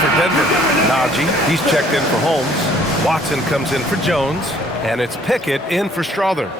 for Denver. Najee, he's checked in for Holmes. Watson comes in for Jones. And it's Pickett in for Strother.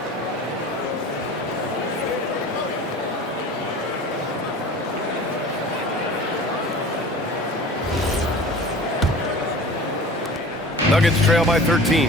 Nuggets trail by 13.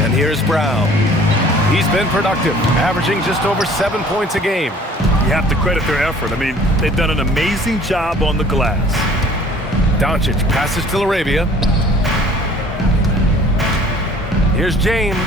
And here's Brown. He's been productive, averaging just over 7 points a game. You have to credit their effort. I mean, they've done an amazing job on the glass. Doncic passes to Arabia. Here's James.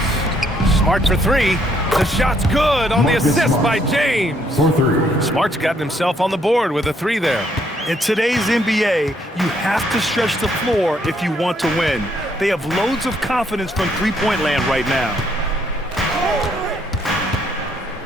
Smart for three. The shot's good on the assist by James. For three. Smart's gotten himself on the board with a three there. In today's NBA, you have to stretch the floor if you want to win. They have loads of confidence from three-point land right now.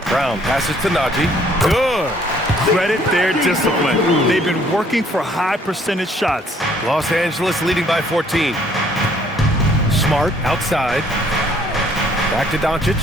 Brown passes to Najee. Good. Credit their discipline. They've been working for high percentage shots. Los Angeles leading by 14. Smart outside. Back to Doncic.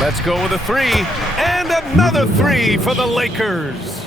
Let's go with a three. And another three for the Lakers.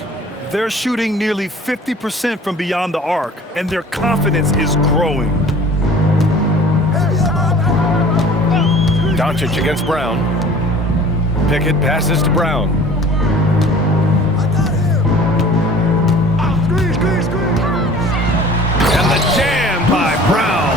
They're shooting nearly 50% from beyond the arc, and their confidence is growing. Doncic against Brown. Pickett passes to Brown. And the jam by Brown.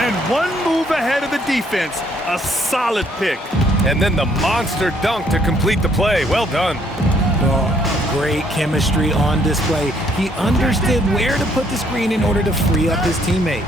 And one move ahead of the defense, a solid pick. And then the monster dunk to complete the play. Well done. Oh, great chemistry on display. He understood where to put the screen in order to free up his teammate.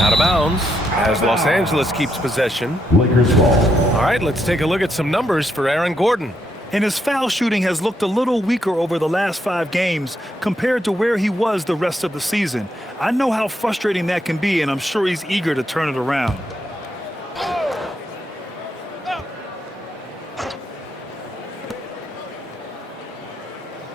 Out of bounds as Los Angeles keeps possession. Lakers ball. All right, let's take a look at some numbers for Aaron Gordon. And his foul shooting has looked a little weaker over the last 5 games compared to where he was the rest of the season. I know how frustrating that can be, and I'm sure he's eager to turn it around.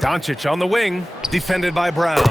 Doncic on the wing, defended by Brown.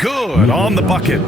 Good on the bucket.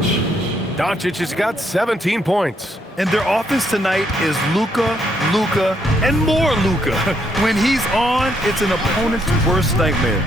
Doncic has got 17 points. And their offense tonight is Luka, and more Luka. When he's on, it's an opponent's worst nightmare.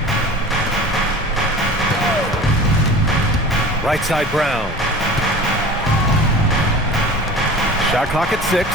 Right side Brown. Shot clock at 6.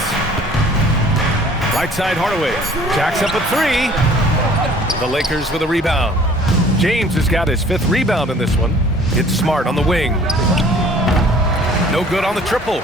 Right side Hardaway. Jacks up a 3. The Lakers with a rebound. James has got his 5th rebound in this one. It's Smart on the wing. No good on the triple.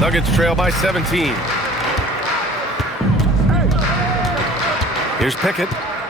Nuggets trail by 17. Here's Pickett.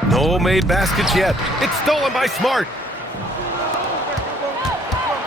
No made baskets yet. It's stolen by Smart.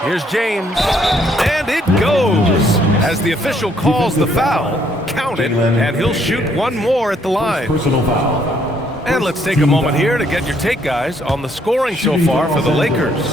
Here's James. And it goes. As the official calls the foul, count it, and he'll shoot one more at the line. Personal foul. And let's take a moment here to get your take, guys, on the scoring so far for the Lakers.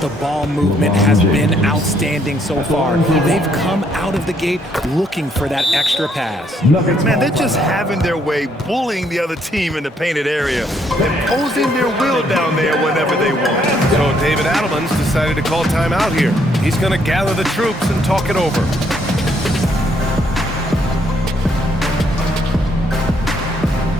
The ball movement has been outstanding so far. They've come out of the gate looking for that extra pass. Man, they're just having their way, bullying the other team in the painted area, imposing their will down there whenever they want. So David Adelman's decided to call timeout here. He's going to gather the troops and talk it over.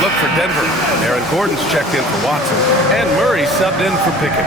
Look for Denver. Aaron Gordon's checked in for Watson, and Murray subbed in for Pickett.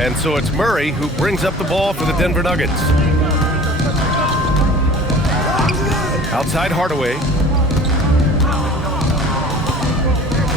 And so it's Murray who brings up the ball for the Denver Nuggets. Outside Hardaway.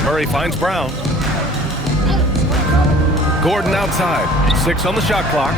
Murray finds Brown. Gordon outside. 6 on the shot clock.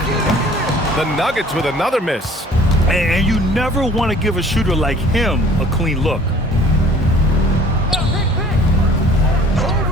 The Nuggets with another miss. And you never want to give a shooter like him a clean look.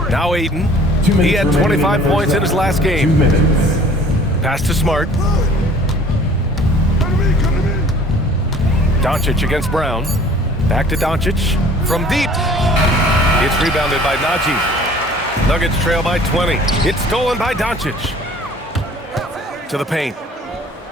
Now Ayton. He had 25 points in his last game. 2 minutes. Pass to Smart. Doncic against Brown. Back to Doncic. From deep. It's rebounded by Najee. Nuggets trail by 20. It's stolen by Doncic. To the paint.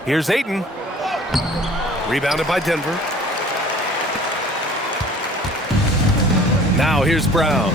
Here's Ayton. Rebounded by Denver. Now here's Brown.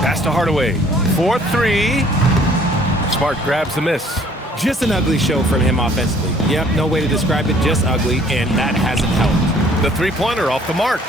Pass to Hardaway. 4-3. Smart grabs the miss. Just an ugly show from him offensively. Yep, no way to describe it, just ugly, and that hasn't helped. The three-pointer off the mark.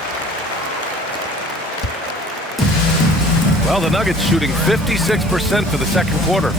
Well, the Nuggets shooting 56% for the second quarter.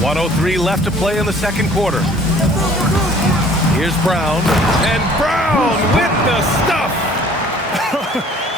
1:03 left to play in the second quarter. Here's Brown, and Brown with the stuff.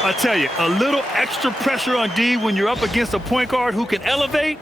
I tell you, a little extra pressure on D when you're up against a point guard who can elevate.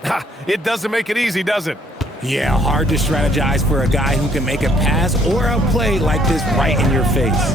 It doesn't make it easy, does it? Yeah, hard to strategize for a guy who can make a pass or a play like this right in your face.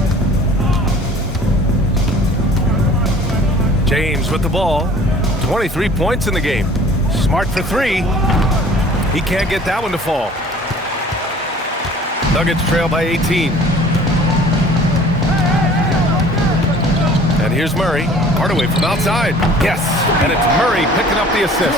James with the ball. 23 points in the game. Smart for three. He can't get that one to fall. Nuggets trail by 18. And here's Murray. Hardaway from outside. Yes, and it's Murray picking up the assist.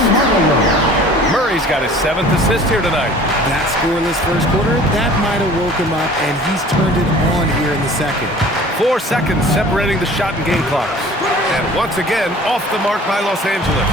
Murray's got his 7th assist here tonight. That scoreless first quarter, that might have woke him up, and he's turned it on here in the second. 4 seconds separating the shot and game clocks. And once again, off the mark by Los Angeles.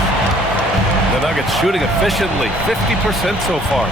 The Nuggets shooting efficiently, 50% so far.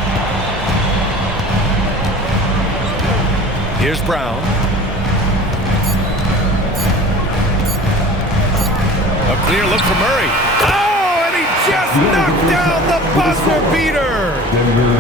Here's Brown. A clear look for Murray. Oh, and he just knocked down the buzzer beater.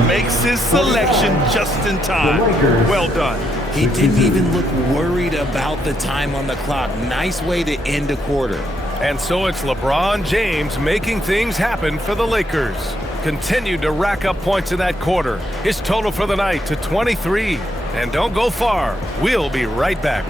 Makes his selection just in time. Well done. He didn't even look worried about the time on the clock. Nice way to end a quarter. And so it's LeBron James making things happen for the Lakers. Continued to rack up points in that quarter. His total for the night to 23. And don't go far. We'll be right back.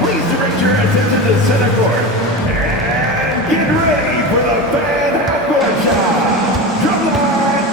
Please direct your attention to center court. And get ready for the fan half-court shot. Drum line.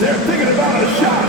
They're thinking about a shot.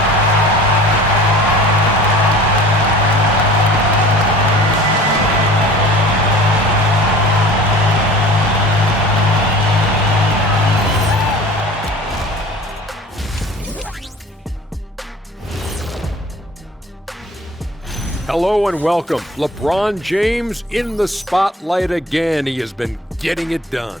Hello and welcome. LeBron James in the spotlight again. He has been getting it done.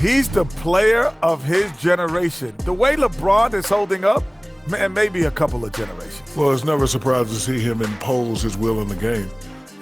He's the player of his generation. The way LeBron is holding up, man, maybe a couple of generations. Well, it's never surprising to see him impose his will in the game.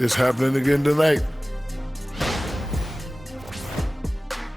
It's happening again tonight.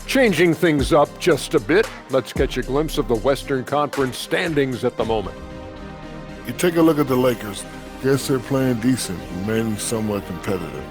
Changing things up just a bit, let's catch a glimpse of the Western Conference standings at the moment. You take a look at the Lakers. Guess they're playing decent, remaining somewhat competitive.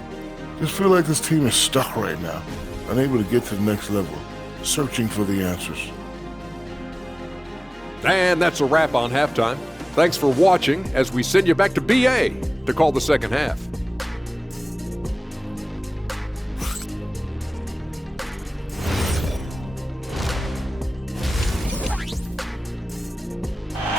Just feel like this team is stuck right now, unable to get to the next level, searching for the answers. And that's a wrap on halftime. Thanks for watching as we send you back to BA to call the second half.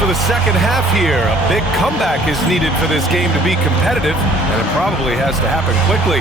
For the second half here, a big comeback is needed for this game to be competitive, and it probably has to happen quickly.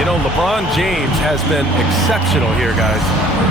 You know, LeBron James has been exceptional here, guys.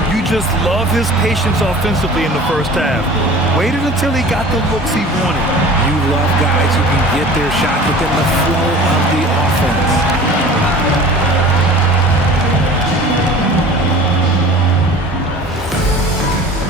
You just love his patience offensively in the first half. Waited until he got the looks he wanted. You love guys who can get their shot within the flow of the offense.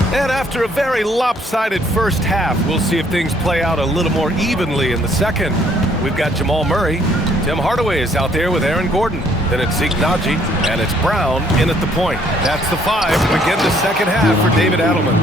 And after a very lopsided first half, we'll see if things play out a little more evenly in the second. We've got Jamal Murray. Tim Hardaway is out there with Aaron Gordon. Then it's Zeke Naji, and it's Brown in at the point. That's the 5 to begin the second half for David Adelman.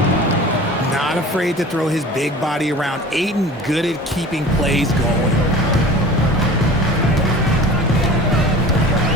Not afraid to throw his big body around. Ayton good at keeping plays going.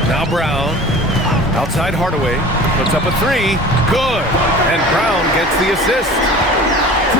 Now Brown. Outside Hardaway, puts up a 3, good, and Brown gets the assist.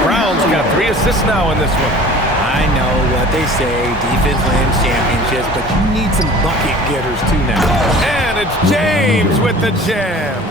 Brown's got 3 assists now in this one. I know what they say, defense wins championships, but you need some bucket getters too now. And it's James with the jam.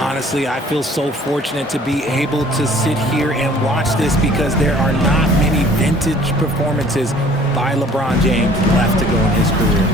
Honestly, I feel so fortunate to be able to sit here and watch this because there are not many vintage performances by LeBron James left to go in his career.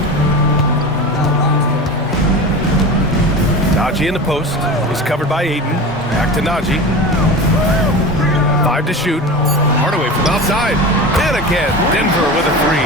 Najee in the post. He's covered by Ayton. Back to Najee. 5 to shoot. Hardaway from outside. And again, Denver with a 3.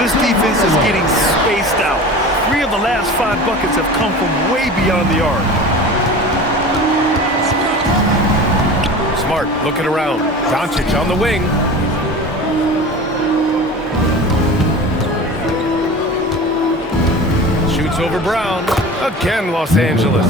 This defense is getting spaced out. 3 of the last 5 buckets have come from way beyond the arc. Smart looking around. Doncic on the wing. Shoots over Brown. Again, Los Angeles.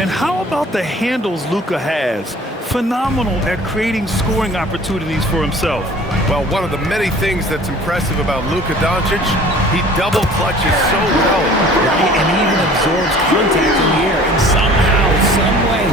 And how about the handles Luka has? Phenomenal at creating scoring opportunities for himself. Well, one of the many things that's impressive about Luka Doncic, he double clutches so well. Right, and he even absorbs contact in the air and somehow, some way,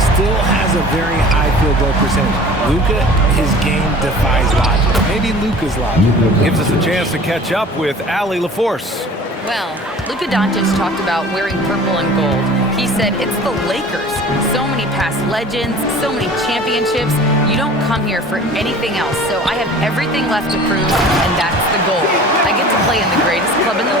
still has a very high field goal percentage. Luka, his game defies logic. Maybe Luka's logic. Gives us a chance to catch up with Allie LaForce. Well, Luka Doncic talked about wearing purple and gold. He said it's the Lakers. So many past legends, so many championships. You don't come here for anything else. So I have everything left to prove, and that's the goal. I get to play in the greatest club in the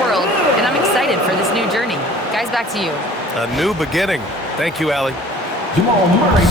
world, and I'm excited for this new journey. Guys, back to you. A new beginning. Thank you, Allie.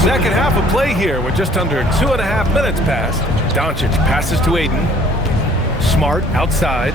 Second half of play here with just under 2.5 minutes passed. Doncic passes to Ayton. Smart outside.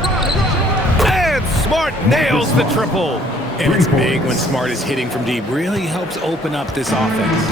And Smart nails the triple. And it's big when Smart is hitting from deep. Really helps open up this offense.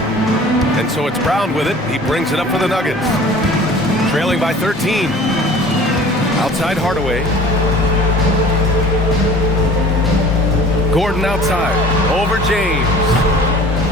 And so it's Brown with it. He brings it up for the Nuggets. Trailing by 13. Outside Hardaway. Gordon outside. Over James.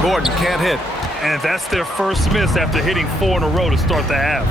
Gordon can't hit. And that's their first miss after hitting 4 in a row to start the half.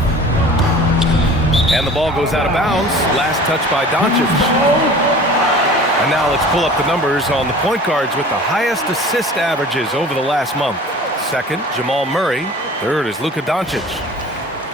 And the ball goes out of bounds. Last touch by Doncic. And now let's pull up the numbers on the point guards with the highest assist averages over the last month. Second, Jamal Murray. Third is Luka Doncic.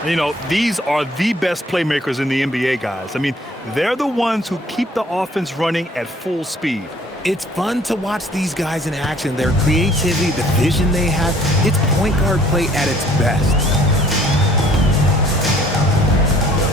You know, these are the best playmakers in the NBA, guys. I mean, they're the ones who keep the offense running at full speed. It's fun to watch these guys in action. Their creativity, the vision they have, it's point guard play at its best.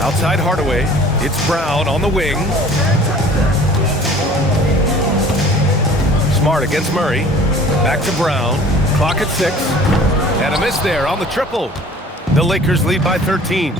Outside Hardaway. It's Brown on the wing. Smart against Murray. Back to Brown. Clock at 6. And a miss there on the triple. The Lakers lead by 13.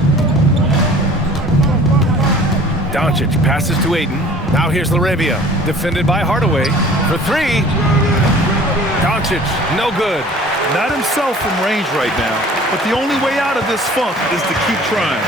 Doncic passes to Ayton. Now here's LaRavia. Defended by Hardaway. For 3. Doncic, no good. Not himself from range right now, but the only way out of this funk is to keep trying.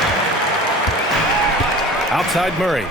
Outside Murray.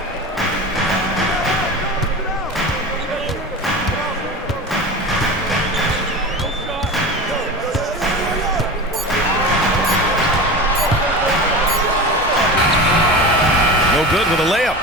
No good with a layup.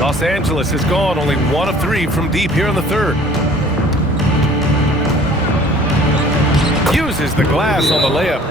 Los Angeles has gone only 1 of 3 from deep here in the third. Uses the glass on the layup.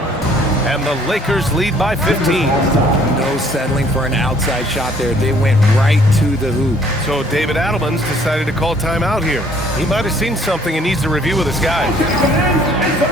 And the Lakers lead by 15. No settling for an outside shot there. They went right to the hoop. So David Adelman's decided to call timeout here. He might have seen something and needs to review with his guys. It's time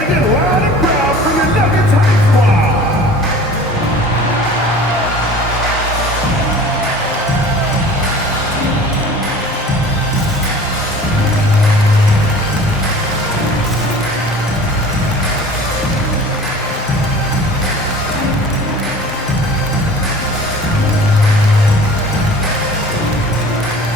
to get loud and proud for the Nuggets High Squad.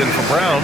in for Brown.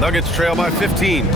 Nuggets trail by 15.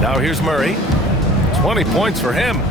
Now here's Murray. 20 points for him.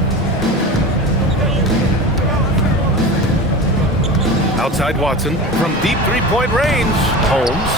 Outside Watson from deep three-point range. Holmes.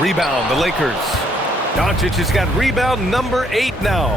Rebound, the Lakers. Doncic has got rebound number 8 now.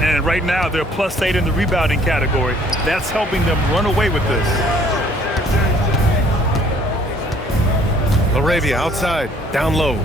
And right now, they're +8 in the rebounding category. That's helping them run away with this. LaRavia outside, down low.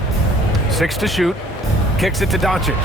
6 to shoot. Kicks it to Doncic.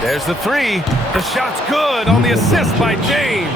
There's the 3. The shot's good on the assist by James.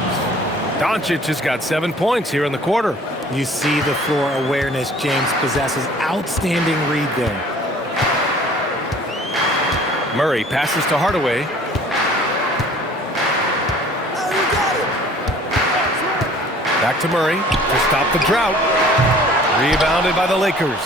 Doncic has got 7 points here in the quarter. You see the floor awareness James possesses. Outstanding read there. Murray passes to Hardaway. Back to Murray to stop the drought. Rebounded by the Lakers.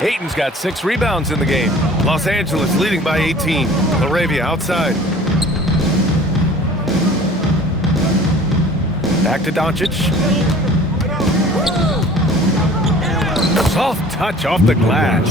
Ayton's got 6 rebounds in the game. Los Angeles leading by 18. LaRavia outside. Back to Doncic. Soft touch off the glass.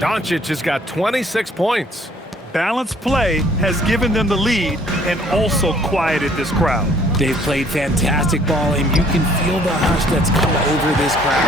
Doncic has got 26 points. Balanced play has given them the lead and also quieted this crowd. They've played fantastic ball, and you can feel the hush that's come over this crowd.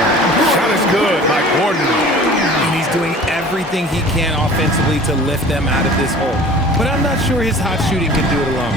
Shot is good by Gordon. And he's doing everything he can offensively to lift them out of this hole. But I'm not sure his hot shooting can do it alone.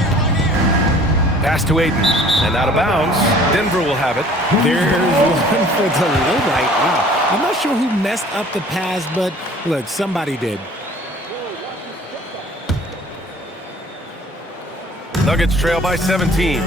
Pass to Ayton, and out of bounds. Denver will have it. There's one for the low light. Wow. I'm not sure who messed up the pass, but look, somebody did. Nuggets trail by 17.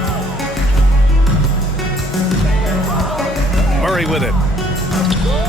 Murray with it.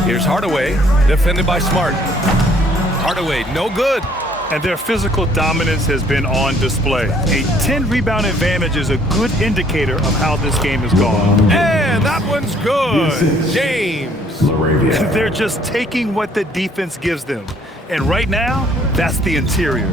Here's Hardaway, defended by Smart. Hardaway, no good. And their physical dominance has been on display. A 10-rebound advantage is a good indicator of how this game has gone. And that one's good. James. They're just taking what the defense gives them. And right now, that's the interior.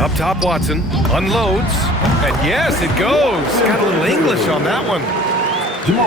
Up top, Watson unloads. And yes, it goes. Got a little English on that one.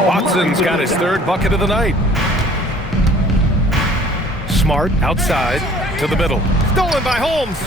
Watson's got his 3rd bucket of the night. Smart outside to the middle. Stolen by Holmes.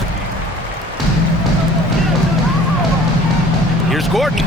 Here's Gordon.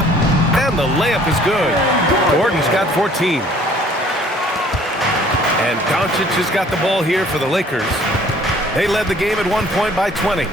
And the layup is good. Gordon's got 14. And Doncic has got the ball here for the Lakers. They led the game at 1 point by 20.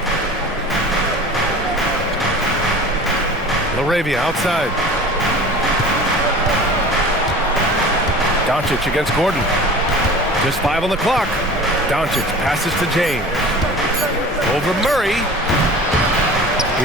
LaRavia outside. Doncic against Gordon. Just 5 on the clock. Doncic passes to James. Over Murray.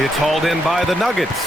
It's hauled in by the Nuggets.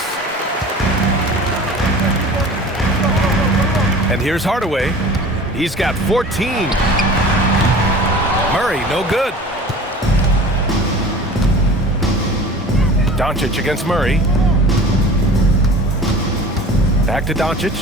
And here's Hardaway. He's got 14. Murray, no good. Doncic against Murray. Back to Doncic.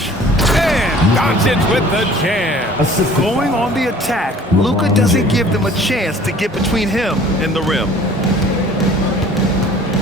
And Doncic with the jam. Going on the attack, Luka doesn't give them a chance to get between him and the rim.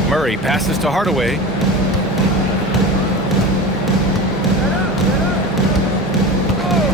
Murray passes to Hardaway.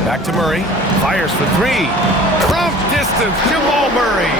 Back to Murray. Fires for 3. From distance, Jamal Murray.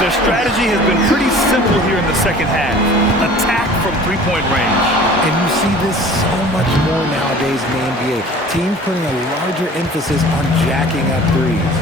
Their strategy has been pretty simple here in the second half. Attack from three-point range. And you see this so much more nowadays in the NBA. Teams putting a larger emphasis on jacking up threes.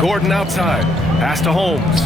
Gordon outside. Pass to Holmes.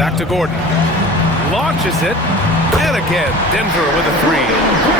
Back to Gordon. Launches it. And again, Denver with a 3.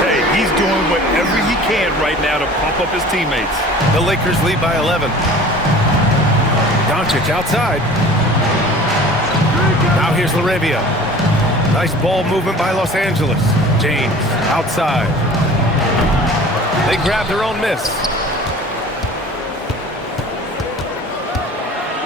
Hey, he's doing whatever he can right now to pump up his teammates. The Lakers lead by 11. Doncic outside. Now here's LaRavia. Nice ball movement by Los Angeles. James outside. They grab their own miss.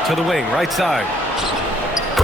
To the wing, right side.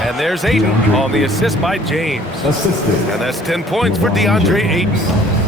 And there's Ayton on the assist by James. And that's 10 points for DeAndre Ayton.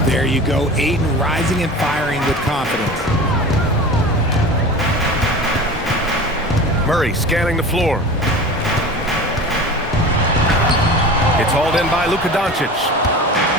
There you go, Ayton rising and firing with confidence. Murray scanning the floor. It's hauled in by Luka Doncic.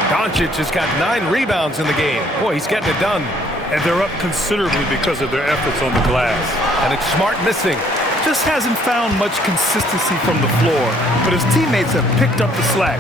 Doncic has got 9 rebounds in the game. Boy, he's getting it done. And they're up considerably because of their efforts on the glass. And it's Smart missing. Just hasn't found much consistency from the floor, but his teammates have picked up the slack.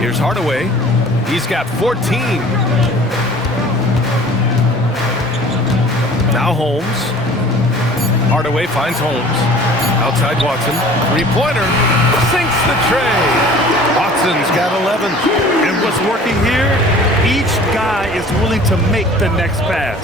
Here's Hardaway. He's got 14. Now Holmes. Hardaway finds Holmes. Outside Watson. Three-pointer. Sinks the tray. Watson's got 11. And what's working here? Each guy is willing to make the next pass.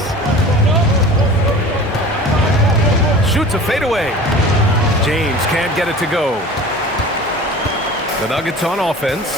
Shoots a fadeaway. James can't get it to go. The Nuggets on offense.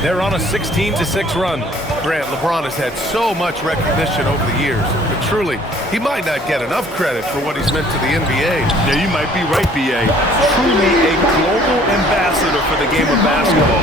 They're on a 16-6 run. Grant, LeBron has had so much recognition over the years, but truly, he might not get enough credit for what he's meant to the NBA. Yeah, you might be right, B.A. Truly a global ambassador for the game of basketball.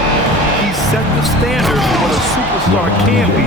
He set the standard for what a superstar can be,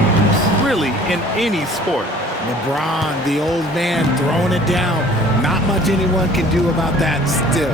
really, in any sport. LeBron, the old man, throwing it down. Not much anyone can do about that still.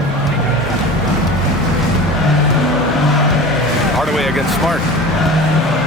Hardaway against Smart.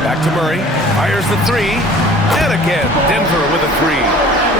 Back to Murray. Fires the three. And again, Denver with a three.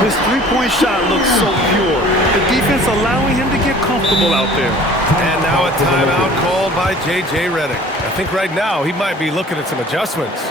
His three-point shot looks so pure. The defense allowing him to get comfortable out there. And now a timeout called by J.J. Redick. I think right now he might be looking at some adjustments.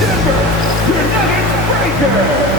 Denver, your Nuggets breaker.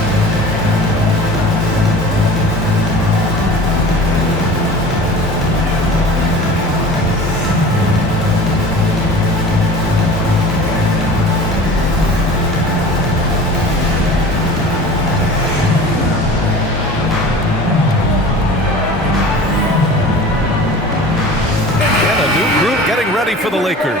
Ready for the Lakers.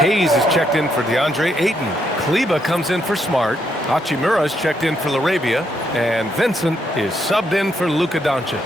Hayes is checked in for DeAndre Ayton. Kleber comes in for Smart. Hachimura is checked in for LaRavia. And Vincent is subbed in for Luka Doncic.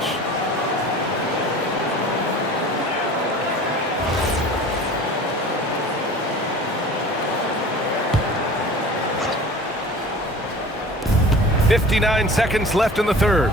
.59 seconds left in the third.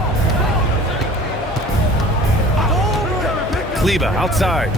Kleber outside.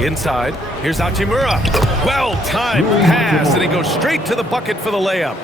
Inside, here's Hachimura. Well-timed pass, and he goes straight to the bucket for the layup.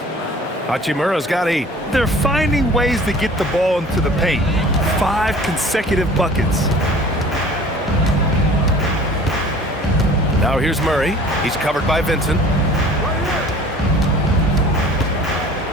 Hachimura's got 8. They're finding ways to get the ball into the paint. 5 consecutive buckets. Now here's Murray. He's covered by Vincent.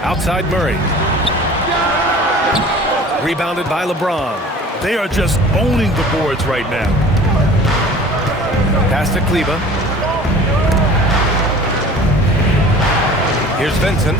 Outside Murray. Rebounded by LeBron. They are just owning the boards right now. Pass to Kleber. Here's Vincent.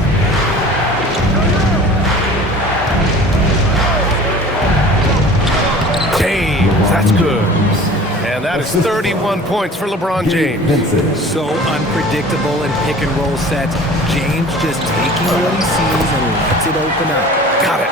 James, that's good. And that is 31 points for LeBron James. So unpredictable in pick and roll sets. James just taking what he sees and lets it open up. Got it.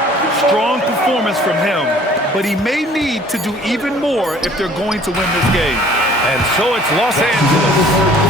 Strong performance from him, but he may need to do even more if they're going to win this game. And so it's Los Angeles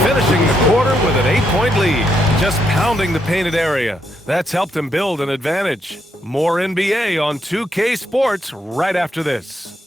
finishing the quarter with an 8-point lead, just pounding the painted area. That's helped them build an advantage. More NBA on 2K Sports right after this.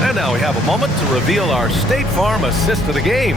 And now we have a moment to reveal our State Farm assist of the game.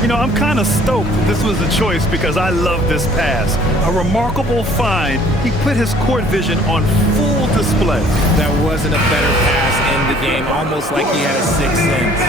You know, I'm kind of stoked this was the choice because I love this pass. A remarkable find. He put his court vision on full display. That wasn't a better pass in the game, almost like he had a sixth sense.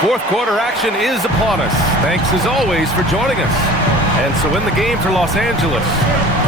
Fourth quarter action is upon us. Thanks as always for joining us. And so in the game for Los Angeles,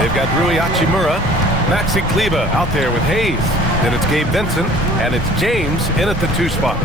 they've got Rui Hachimura, Maxi Kleber out there with Hayes. Then it's Gabe Vincent, and it's James in at the 2 spot.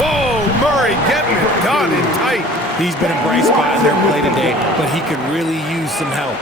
Whoa, Murray getting it done in tight. He's been a bright spot in their play today, but he could really use some help.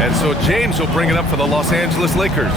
And so James will bring it up for the Los Angeles Lakers.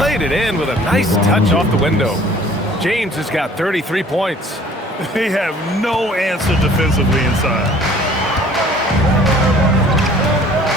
Laid it in with a nice touch off the window. James has got 33 points. They have no answer defensively inside.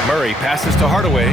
Murray passes to Hardaway.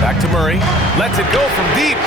Back to Murray. Lets it go from deep.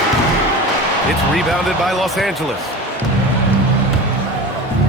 It's rebounded by Los Angeles.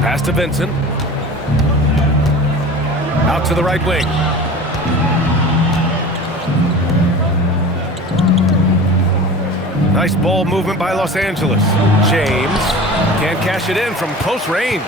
Pass to Vincent. Out to the right wing. Nice ball movement by Los Angeles. James can't cash it in from close range.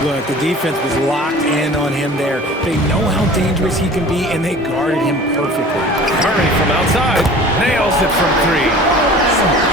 Look, the defense was locked in on him there. They know how dangerous he can be, and they guarded him perfectly. Murray from outside nails it from 3.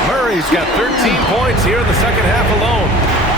Murray's got 13 points here in the second half alone.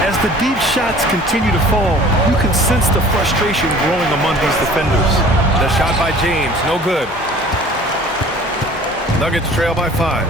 As the deep shots continue to fall, you can sense the frustration growing among these defenders. The shot by James, no good. Nuggets trail by 5.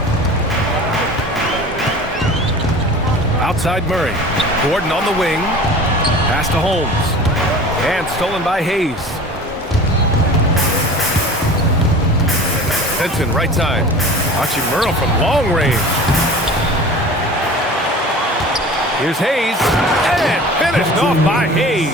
Outside Murray. Gordon on the wing. Pass to Holmes. And stolen by Hayes. Vincent right side. Hachimura from long range. Here's Hayes. And finished off by Hayes.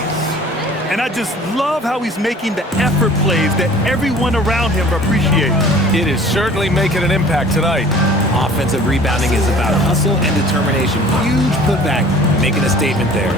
And I just love how he's making the effort plays that everyone around him appreciates. It is certainly making an impact tonight. Offensive rebounding is about hustle and determination. Huge putback, making a statement there.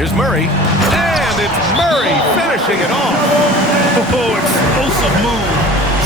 Here's Murray. And it's Murray finishing it off. Oh, explosive move.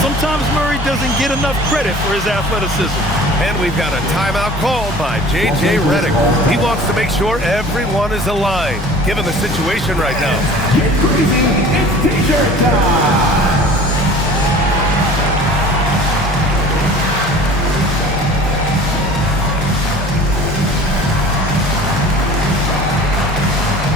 Sometimes Murray doesn't get enough credit for his athleticism. And we've got a timeout called by J.J. Redick. He wants to make sure everyone is aligned, given the situation right now. Get crazy, it's T-shirt time!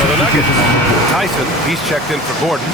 For the Nuggets, Tyson, he's checked in for Gordon.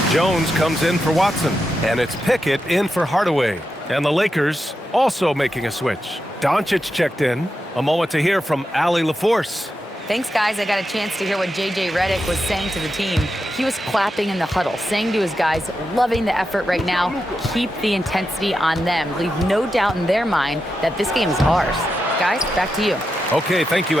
Jones comes in for Watson. And it's Pickett in for Hardaway. And the Lakers also making a switch. Doncic checked in. A moment to hear from Allie LaForce. Thanks, guys. I got a chance to hear what J.J. Redick was saying to the team. He was clapping in the huddle, saying to his guys, loving the effort right now. Keep the intensity on them. Leave no doubt in their mind that this game is ours. Guys, back to you. Okay, thank you,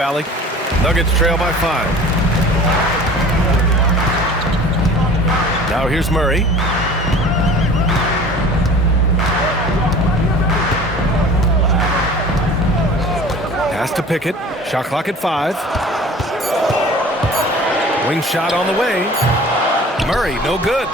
Allie. Nuggets trail by 5. Now here's Murray. Pass to Pickett. Shot clock at 5. Wing shot on the way. Murray, no good.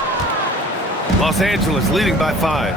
Los Angeles leading by 5.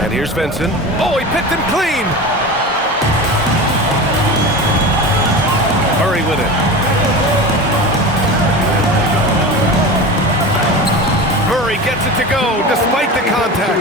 And here's Vincent. Oh, he picked him clean. Murray with it. Murray gets it to go despite the contact.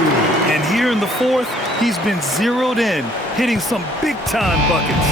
And here in the fourth, he's been zeroed in, hitting some big-time buckets.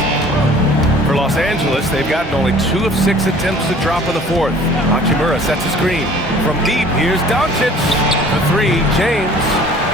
For Los Angeles, they've gotten only 2 of 6 attempts to drop in the fourth. Hachimura sets a screen. From deep, here's Doncic. The 3, James.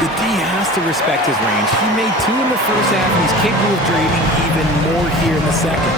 The D has to respect his range. He made 2 in the first half, and he's capable of draining even more here in the second.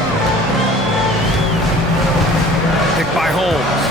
Picked by Holmes.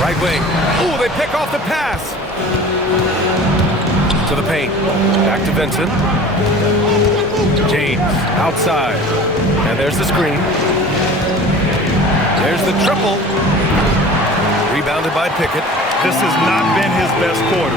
Right wing. Ooh, they pick off the pass. To the paint. Back to Vincent. James outside. And there's the screen. There's the triple. Rebounded by Pickett. This has not been his best quarter.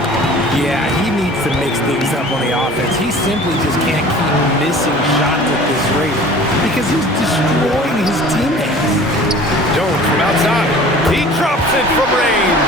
Yeah, he needs to mix things up on the offense. He simply just can't keep missing shots at this rate because he's destroying his teammates. Jones from outside. He drops it from range.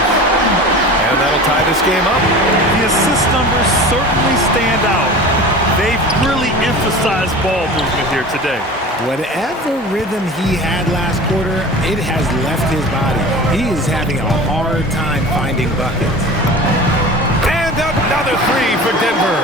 And that'll tie this game up. The assist numbers certainly stand out. They've really emphasized ball movement here today. Whatever rhythm he had last quarter, it has left his body. He is having a hard time finding buckets. And a Another three for Denver.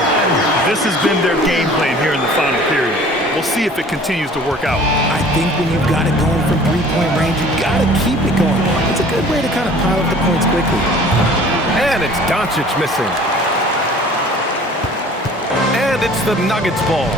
This has been their game plan here in the final period. We'll see if it continues to work out. I think when you've got it going from three-point range, you've got to keep it going. It's a good way to kind of pile up the points quickly. And it's Doncic missing. And it's the Nuggets ball.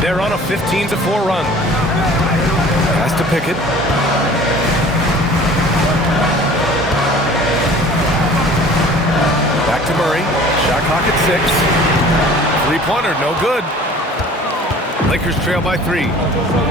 They're on a 15-4 run. Has to pick it. Back to Murray. Shot clock at 6. Three-pointer, no good. Lakers trail by 3.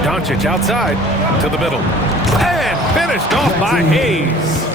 Doncic outside to the middle. And finished off by Hayes.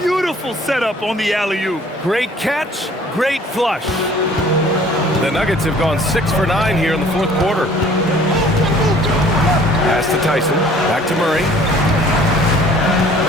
Beautiful setup on the alley-oop. Great catch, great flush. The Nuggets have gone 6 for 9 here in the fourth quarter. Pass to Tyson. Back to Murray.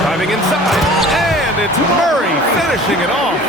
Driving inside. And it's Murray finishing it off.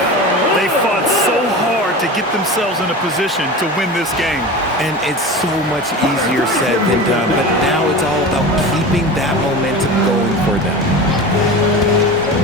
They fought so hard to get themselves in a position to win this game. And it's so much easier said than done, but now it's all about keeping that momentum going for them.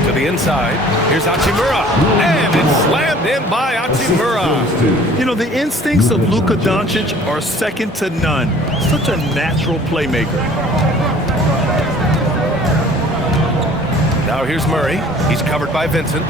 To the inside. Here's Hachimura. And it's slammed in by Hachimura. You know, the instincts of Luka Doncic are second to none. Such a natural playmaker. Now here's Murray. He's covered by Vincent.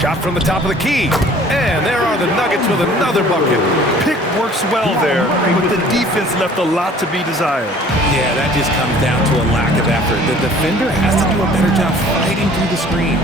Shot from the top of the key. And there are the Nuggets with another bucket. Pick works well there, but the defense left a lot to be desired. Yeah, that just comes down to a lack of effort. The defender has to do a better job fighting through the screen.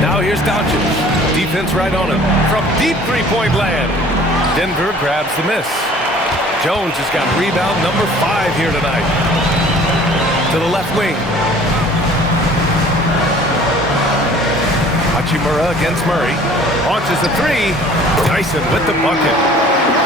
Now here's Doncic. Defense right on him. From deep three-point land. Denver grabs the miss. Jones has got rebound number 5 here tonight. To the left wing. Hachimura against Murray. Launches a 3. Tyson with the bucket.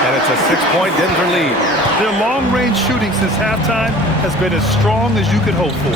And it's a 6-point Denver lead. Their long-range shooting since halftime has been as strong as you could hope for.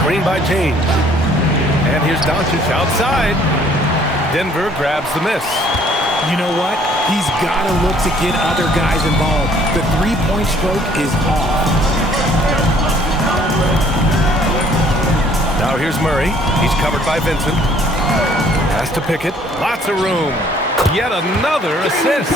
Screen by James. And here's Doncic outside. Denver grabs the miss. You know what? He's got to look to get other guys involved. The three-point stroke is off. Now here's Murray. He's covered by Vincent. Has to pick it. Lots of room. Yet another assist.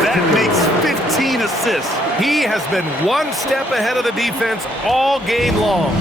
That makes 15 assists. He has been one step ahead of the defense all game long.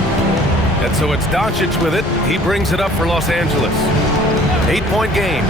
And so it's Doncic with it. He brings it up for Los Angeles. 8-point game.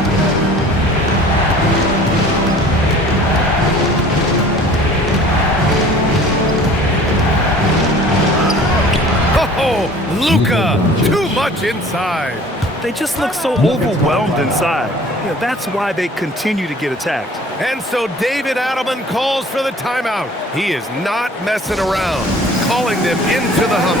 Oh, Luka, too much inside. They just look so overwhelmed inside. You know, that's why they continue to get attacked. And so David Adelman calls for the timeout. He is not messing around, calling them into the hump.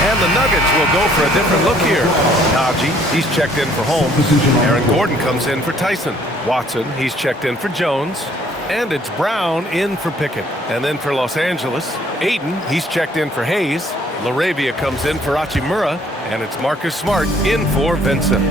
And the Nuggets will go for a different look here. Najee, he's checked in for Holmes. Aaron Gordon comes in for Tyson. Watson, he's checked in for Jones. And it's Brown in for Pickett. And then for Los Angeles, Ayton, he's checked in for Hayes. LaRavia comes in for Hachimura. And it's Marcus Smart in for Vincent.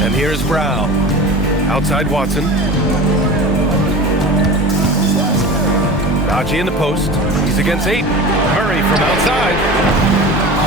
And here's Brown. Outside Watson. Najee in the post. He's against Ayton. Murray from outside.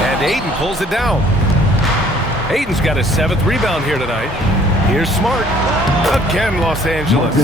And Ayton pulls it down. Ayton's got his 7th rebound here tonight. Here's Smart. Again, Los Angeles.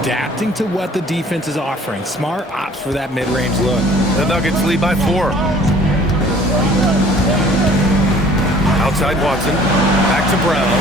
Adapting to what the defense is offering. Smart opts for that mid-range look. The Nuggets lead by 4. Outside Watson. Back to Brown.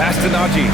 Pass to Najee.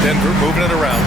Denver moving it around.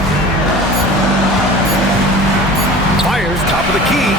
Fires top of the key.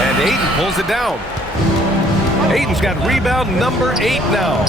And Ayton pulls it down. Ayton's got rebound number 8 now.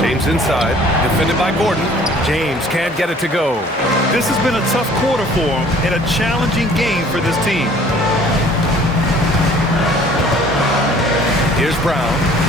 James inside. Defended by Gordon. James can't get it to go. This has been a tough quarter for him and a challenging game for this team. Here's Brown.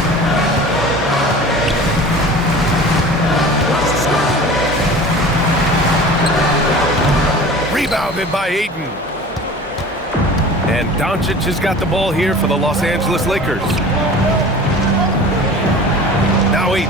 guarded by Ayton. And Doncic has got the ball here for the Los Angeles Lakers. Now Ayton.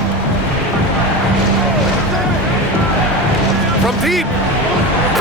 From deep.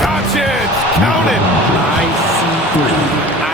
Doncic, counted.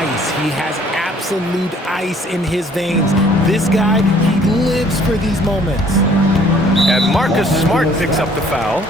Ice. He has absolute ice in his veins. This guy, he lives for these moments. And Marcus Smart picks up the foul.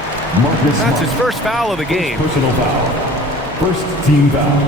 That's his first foul of the game. Personal foul. First team foul.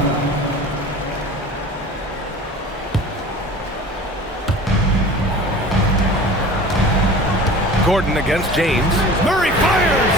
Gordon against James. Murray fires!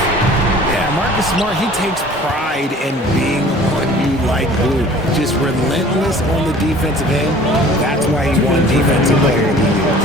Yeah, Marcus Smart, he takes pride in being on you like glue. Just relentless on the defensive end. That's why he won Defensive Player of the Year.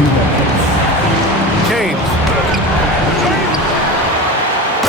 James.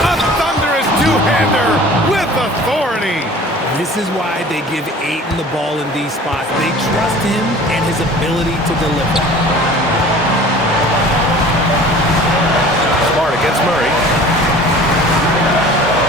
A thunderous two-hander with authority. This is why they give Ayton the ball in these spots. They trust him and his ability to deliver. Smart against Murray.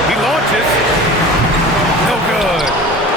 He launches. No good.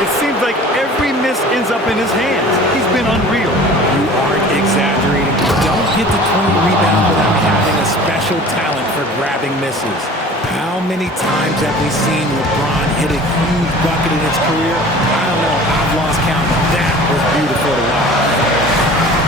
It seems like every miss ends up in his hands. He's been unreal. You aren't exaggerating. Don't get the clean rebound without having a special talent for grabbing misses. How many times have we seen LeBron hit a huge bucket in his career? I don't know. I've lost count, but that was beautiful to watch.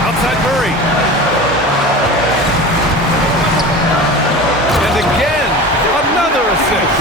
Outside Murray. And again, another assist.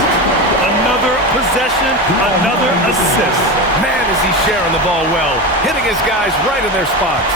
Another possession, another assist. Man, is he sharing the ball well, hitting his guys right in their spots.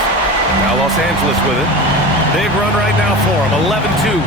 Now Los Angeles with it. Big run right now for him, 11-2.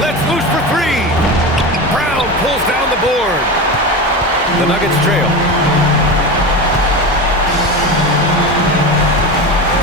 Let's loose for three. Brown pulls down the board. The Nuggets trail.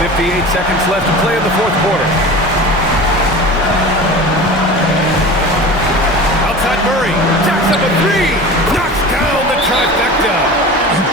58 seconds left to play in the fourth quarter. Outside Murray, jacks up a three, knocks down the trifecta.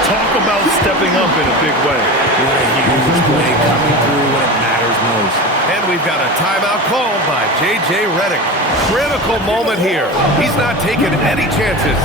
Talk about stepping up in a big way. What a huge play coming through when it matters most. And we've got a timeout called by J.J. Redick. Critical moment here. He's not taking any chances.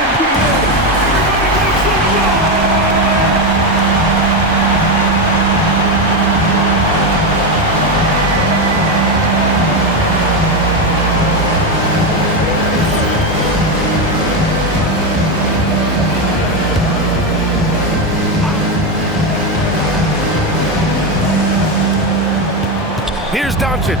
Here's Doncic.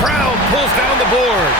Brown pulls down the board.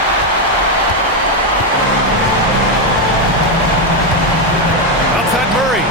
Outside Murray.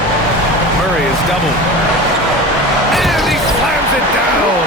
Murray is doubled. And he slams it down.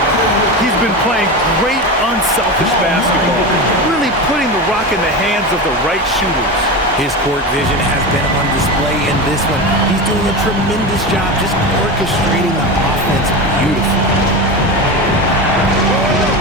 He's been playing great, unselfish basketball, really putting the rock in the hands of the right shooters. His court vision has been on display in this one. He's doing a tremendous job just orchestrating the offense beautifully.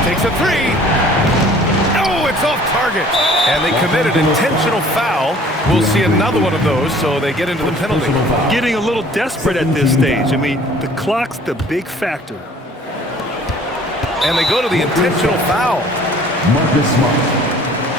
Takes a three. Oh, it's off target. And they committed intentional foul. We'll see another one of those, so they get into the penalty. Getting a little desperate at this stage. I mean, the clock's the big factor. And they go to the intentional foul. Marcus Smart.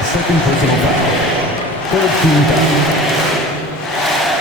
Second personal foul. Third team foul.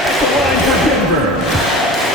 At the line for Denver,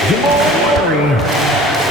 Jamal Murray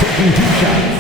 taking 2 shots.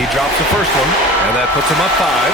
He drops the first one, and that puts him up 5.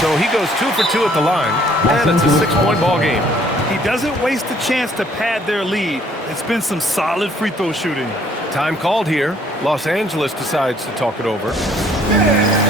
So he goes 2 for 2 at the line, and it's a 6-point ball game. He doesn't waste a chance to pad their lead. It's been some solid free throw shooting. Time called here. Los Angeles decides to talk it over.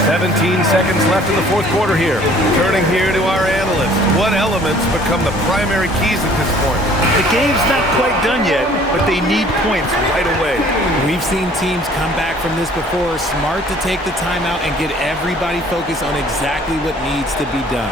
17 seconds left in the fourth quarter here. Turning here to our analyst. What elements become the primary keys at this point? The game's not quite done yet, but they need points right away. We've seen teams come back from this before. Smart to take the timeout and get everybody focused on exactly what needs to be done.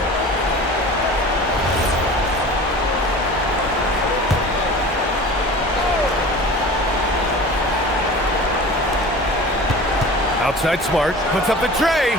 Outside Smart, puts up the tray.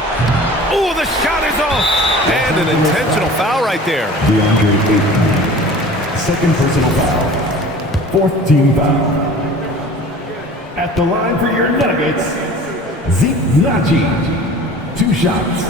Oh, the shot is off. And an intentional foul right there. DeAndre Ayton. Second personal foul. Fourth team foul. At the line for your Nuggets, Zeke Naji. 2 shots.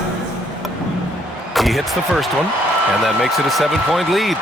He hits the first one, and that makes it a 7-point lead.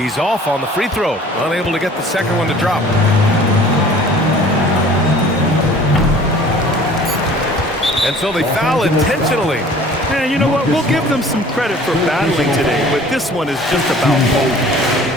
He's off on the free throw, unable to get the second one to drop. And so they foul intentionally. And you know what? We'll give them some credit for battling today, but this one is just about over.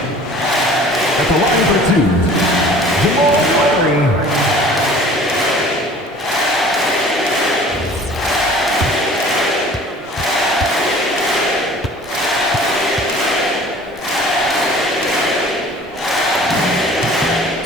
At the line for 2, Jamal Murray.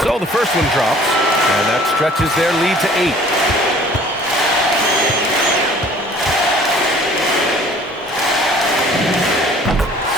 So the first one drops, and that stretches their lead to 8.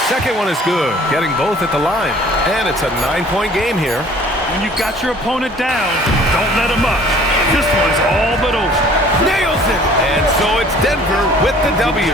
Second one is good, getting both at the line. And it's a 9-point game here. When you got your opponent down, don't let him up. This one's all but over. Nails it! And so it's Denver with the W.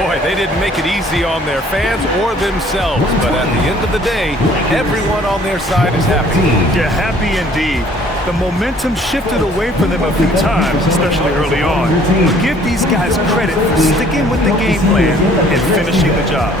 Boy, they didn't make it easy on their fans or themselves, but at the end of the day, everyone on their side is happy. Yeah, happy indeed. The momentum shifted away from them a few times, especially early on. But give these guys credit for sticking with the game plan and finishing the job.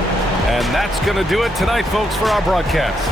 And that's going to do it tonight, folks, for our broadcast.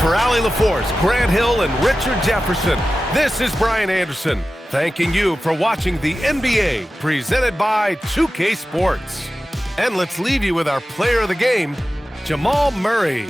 For Allie LaForce, Grant Hill, and Richard Jefferson, this is Brian Anderson, thanking you for watching the NBA, presented by 2K Sports. And let's leave you with our player of the game, Jamal Murray.